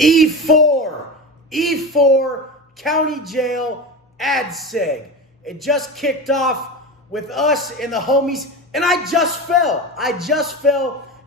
E4, E4, County Jail, ADSEG. It just kicked off with us and the homies, and I just fell,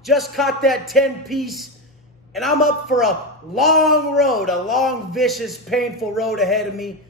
just caught that 10-piece, and I'm up for a long road, a long, vicious, painful road ahead of me.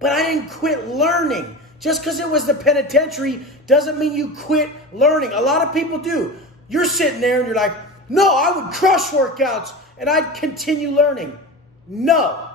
But I didn't quit learning. Just because it was the penitentiary doesn't mean you quit learning. A lot of people do. You're sitting there and you're like, no, I would crush workouts and I'd continue learning. No.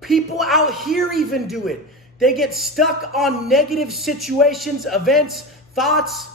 People out here even do it. They get stuck on negative situations, events, thoughts,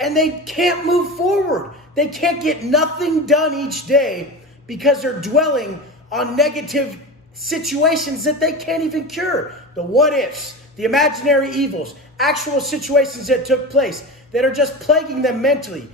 and they can't move forward. They can't get nothing done each day because they're dwelling on negative situations that they can't even cure. The what ifs, the imaginary evils, actual situations that took place that are just plaguing them mentally.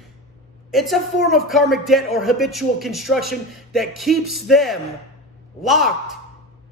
It's a form of karmic debt or habitual construction that keeps them locked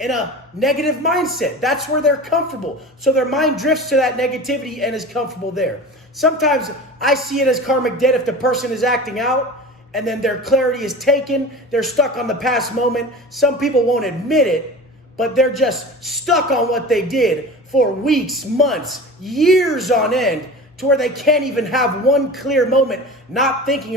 in a negative mindset. That's where they're comfortable. So their mind drifts to that negativity and is comfortable there. Sometimes I see it as karmic debt if the person is acting out and then their clarity is taken. They're stuck on the past moment. Some people won't admit it, but they're just stuck on what they did for weeks, months, years on end, to where they can't even have one clear moment not thinking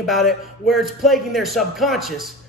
about it where it's plaguing their subconscious.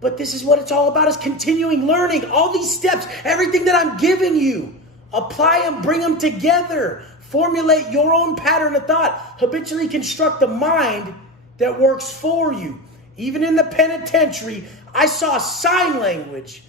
But this is what it's all about, is continuing learning. All these steps, everything that I'm giving you, apply them, bring them together. Formulate your own pattern of thought. Habitually construct the mind that works for you. Even in the penitentiary, I saw sign language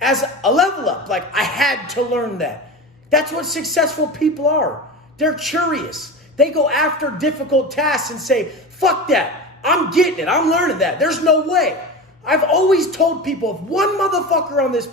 as a level up. Like, I had to learn that. That's what successful people are. They're curious. They go after difficult tasks and say, fuck that. I'm getting it. I'm learning that. There's no way. I've always told people, if one motherfucker on this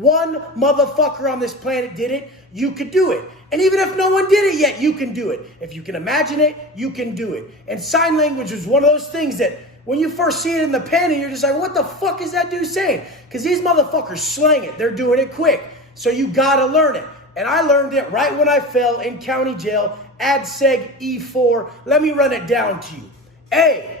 planet did it, you could do it. And even if no one did it yet, you can do it. If you can imagine it, you can do it. And sign language was one of those things that when you first see it in the pen and you're just like, what the fuck is that dude saying? Because these motherfuckers slang it. They're doing it quick. So you gotta learn it. And I learned it right when I fell in county jail, ADSEG E4. Let me run it down to you. A,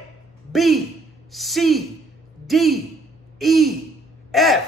B, C, D, E, F,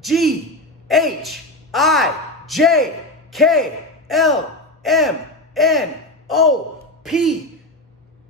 G, H, I, J, K, L, M, N, O, P,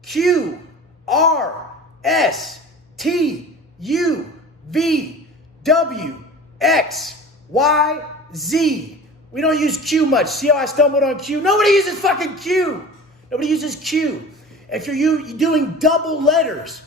Q, R, S, T, U, V, W, X, Y, Z. We don't use Q much. See how I stumbled on Q? Nobody uses fucking Q. Nobody uses Q. If you're doing double letters,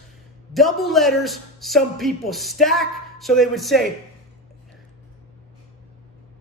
some people stack. So they would say,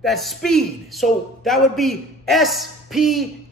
that's speed. So that would be S-P-E-E-D.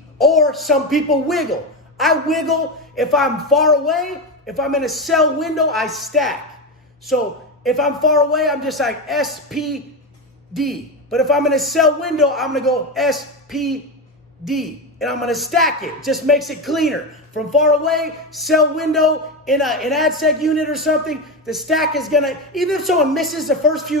Or some people wiggle. I wiggle if I'm far away. If I'm in a cell window, I stack. So if I'm far away, I'm just like S-P-D. But if I'm in a cell window, I'm going to go S-P-D. And I'm going to stack it. Just makes it cleaner. From far away, cell window, in an ADSEG unit or something, the stack is going to, even if someone misses the first few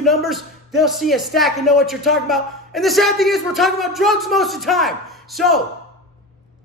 numbers, they'll see a stack and know what you're talking about. And the sad thing is, we're talking about drugs most of the time. So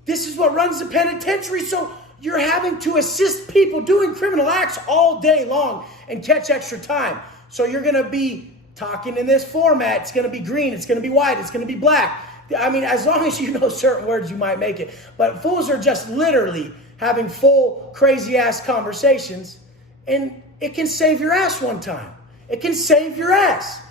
this is what runs the penitentiary. So you're having to assist people doing criminal acts all day long and catch extra time. So you're going to be talking in this format. It's going to be green. It's going to be white. It's going to be black. I mean, as long as you know certain words, you might make it. But fools are just literally having full crazy-ass conversations, and it can save your ass one time. It can save your ass.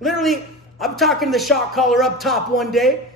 Literally, I'm talking to the shot caller up top one day,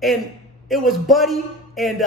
and it was Buddy and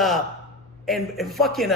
fucking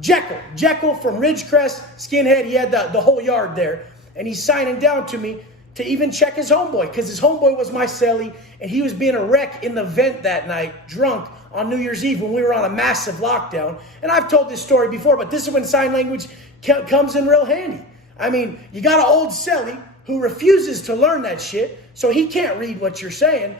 Jekyll from Ridgecrest, Skinhead. He had the whole yard there, and he's signing down to me to even check his homeboy, because his homeboy was my cellie, and he was being a wreck in the vent that night, drunk on New Year's Eve when we were on a massive lockdown. And I've told this story before, but this is when sign language comes in real handy. I mean, you got an old cellie who refuses to learn that shit, so he can't read what you're saying,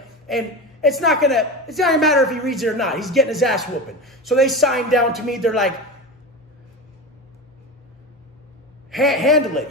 and it's not gonna matter if he reads it or not. He's getting his ass whooping. So they sign down to me. They're like, handle it,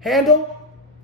handle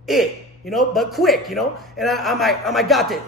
it, but quick, and I got this.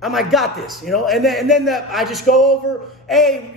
I got this, and then I just go over, hey,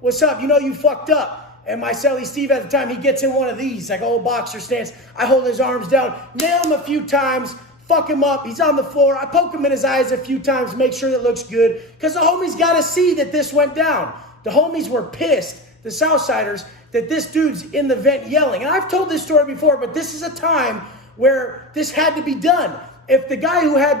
what's up? You fucked up. And my celly Steve at the time, he gets in one of these, like old boxer stance. I hold his arms down, nail him a few times, fuck him up. He's on the floor. I poke him in his eyes a few times, make sure that looks good. Because the homies got to see that this went down. The homies were pissed, the Southsiders, that this dude's in the vent yelling. And I've told this story before, but this is a time where this had to be done. If the guy who had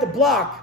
the block,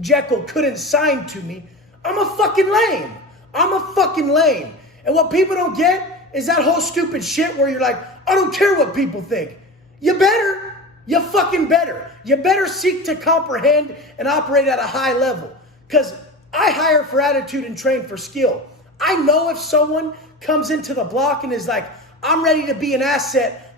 Jekyll, couldn't sign to me, I'm a fucking lame. I'm a fucking lame. And what people don't get is that whole stupid shit where you're like, I don't care what people think. You better. You fucking better. You better seek to comprehend and operate at a high level. Because I hire for attitude and train for skill. I know if someone comes into the block and is like, I'm ready to be an asset.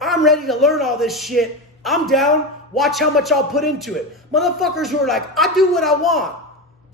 I'm ready to learn all this shit. I'm down. Watch how much I'll put into it. Motherfuckers who are like, I do what I want.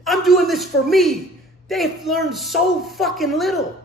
I'm doing this for me. They've learned so fucking little.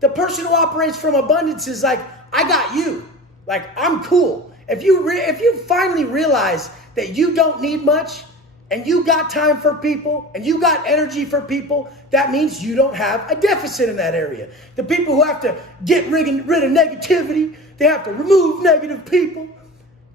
The person who operates from abundance is like, I got you. Like, I'm cool. If you finally realize that you don't need much and you got time for people and you got energy for people, that means you don't have a deficit in that area. The people who have to get rid of negativity, they have to remove negative people,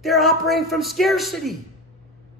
they're operating from scarcity.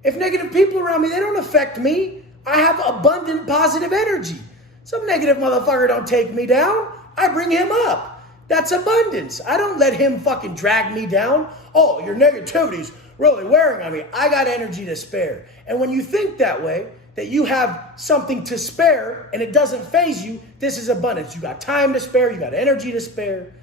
If negative people around me, they don't affect me. I have abundant positive energy. Some negative motherfucker don't take me down. I bring him up. That's abundance. I don't let him fucking drag me down. Oh, your negativity's really wearing on me. I got energy to spare. And when you think that way, that you have something to spare and it doesn't faze you, this is abundance. You got time to spare. You got energy to spare.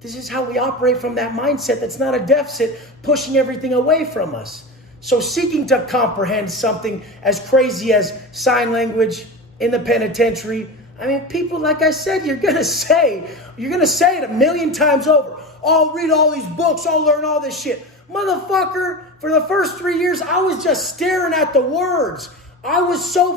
This is how we operate from that mindset that's not a deficit, pushing everything away from us. So seeking to comprehend something as crazy as sign language in the penitentiary, I mean, people, like I said, you're going to say it a million times over. Oh, I'll read all these books. I'll learn all this shit. Motherfucker, for the first 3 years, I was just staring at the words. I was so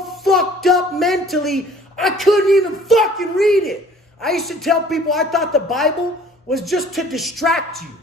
fucked up mentally, I couldn't even fucking read it. I used to tell people I thought the Bible was just to distract you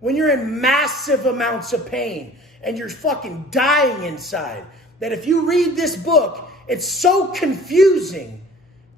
when you're in massive amounts of pain and you're fucking dying inside. That if you read this book, it's so confusing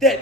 that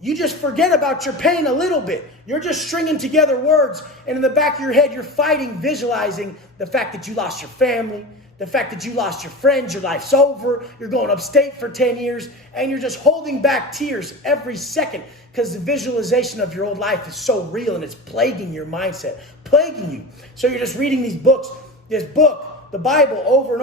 you just forget about your pain a little bit. You're just stringing together words, and in the back of your head, you're fighting, visualizing the fact that you lost your family, the fact that you lost your friends, your life's over, you're going upstate for 10 years, and you're just holding back tears every second because the visualization of your old life is so real and it's plaguing your mindset, plaguing you. So you're just reading these books, this book, the Bible, over and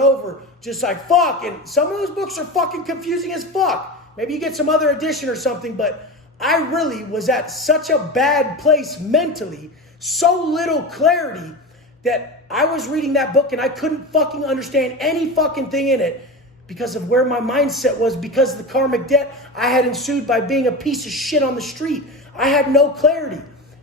over, just like fuck. And some of those books are fucking confusing as fuck. Maybe you get some other edition or something, but I really was at such a bad place mentally, so little clarity, that I was reading that book and I couldn't fucking understand any fucking thing in it because of where my mindset was, because of the karmic debt I had ensued by being a piece of shit on the street. I had no clarity.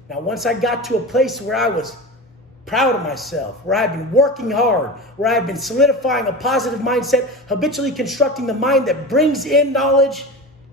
Now, once I got to a place where I was proud of myself, where I had been working hard, where I had been solidifying a positive mindset, habitually constructing the mind that brings in knowledge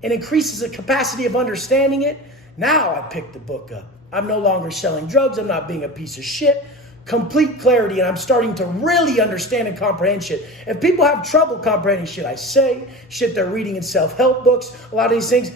and increases the capacity of understanding it, now I picked the book up. I'm no longer selling drugs. I'm not being a piece of shit. Complete clarity, and I'm starting to really understand and comprehend shit. If people have trouble comprehending shit I say, shit they're reading in self-help books, a lot of these things,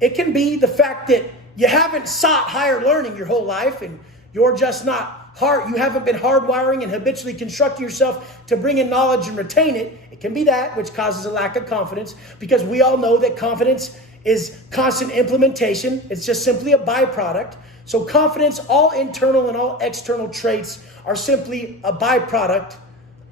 it can be the fact that you haven't sought higher learning your whole life and you're just not you haven't been hardwiring and habitually constructing yourself to bring in knowledge and retain it. It can be that, which causes a lack of confidence, because we all know that confidence is constant implementation. It's just simply a byproduct. So confidence, all internal and all external traits, are simply a byproduct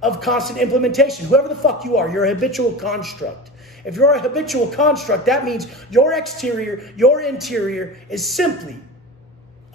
of constant implementation. Whoever the fuck you are, you're a habitual construct. If you're a habitual construct, that means your exterior, your interior is simply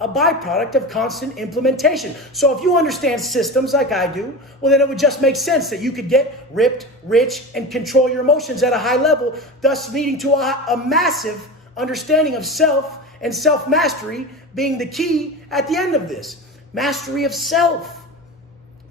a byproduct of constant implementation. So if you understand systems like I do, well, then it would just make sense that you could get ripped, rich, and control your emotions at a high level, thus leading to a massive understanding of self and self-mastery being the key at the end of this. Mastery of self.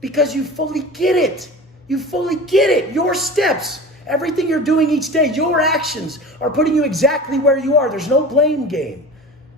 Because you fully get it. You fully get it. Your steps, everything you're doing each day, your actions are putting you exactly where you are. There's no blame game.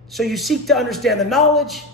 So you seek to understand the knowledge.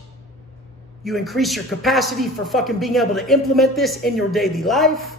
You increase your capacity for fucking being able to implement this in your daily life.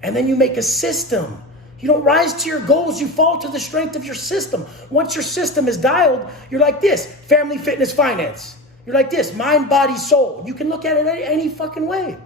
And then you make a system. You don't rise to your goals, you fall to the strength of your system. Once your system is dialed, you're like this: family, fitness, finance. You're like this: mind, body, soul. You can look at it any fucking way.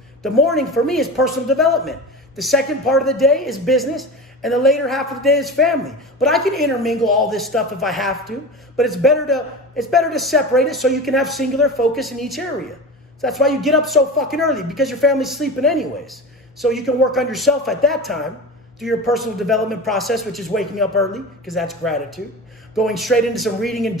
The morning for me is personal development. The second part of the day is business, and the later half of the day is family. But I can intermingle all this stuff if I have to, but it's better to separate it so you can have singular focus in each area. So that's why you get up so fucking early, because your family's sleeping anyways. So you can work on yourself at that time, do your personal development process, which is waking up early, because that's gratitude. Going straight into some reading and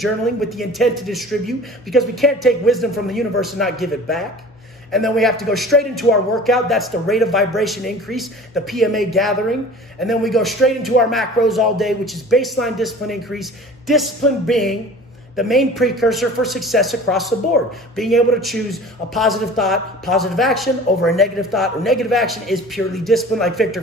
journaling with the intent to distribute, because we can't take wisdom from the universe and not give it back. And then we have to go straight into our workout. That's the rate of vibration increase, the PMA gathering. And then we go straight into our macros all day, which is baseline discipline increase. Discipline being the main precursor for success across the board. Being able to choose a positive thought, positive action over a negative thought or negative action is purely discipline. Like Viktor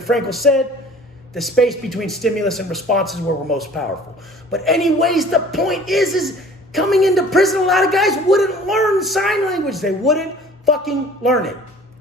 Frankl said, the space between stimulus and response is where we're most powerful. But anyways, the point is coming into prison, a lot of guys wouldn't learn sign language. They wouldn't fucking learn it.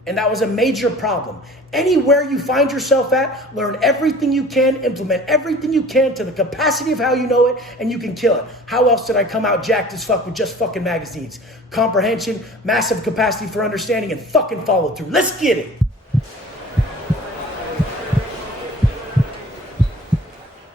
And that was a major problem. Anywhere you find yourself at, learn everything you can, implement everything you can to the capacity of how you know it, and you can kill it. How else did I come out jacked as fuck with just fucking magazines? Comprehension, massive capacity for understanding, and fucking follow through. Let's get it.